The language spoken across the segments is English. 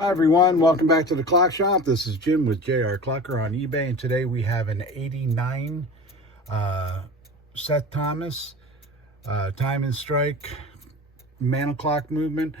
Hi everyone, welcome back to the Clock Shop. This is Jim with JR Clocker on eBay, and today we have an 89 Seth Thomas time and strike mantle clock movement.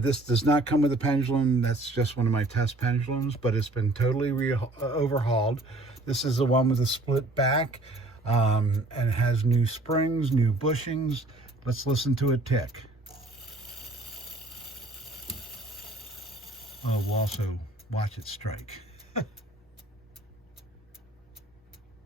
This does not come with a pendulum. That's just one of my test pendulums, but it's been totally overhauled. This is the one with a split back, and it has new springs, new bushings. Let's listen to it tick. Oh, we'll also watch it strike.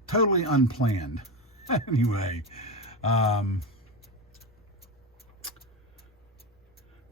Totally unplanned. Anyway,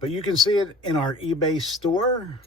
but you can see it in our eBay store,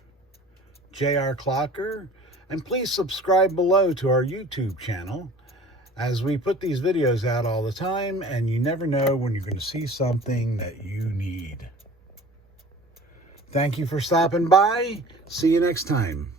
JR Clocker, and please subscribe below to our YouTube channel, as we put these videos out all the time, and you never know when you're going to see something that you need. Thank you for stopping by. See you next time.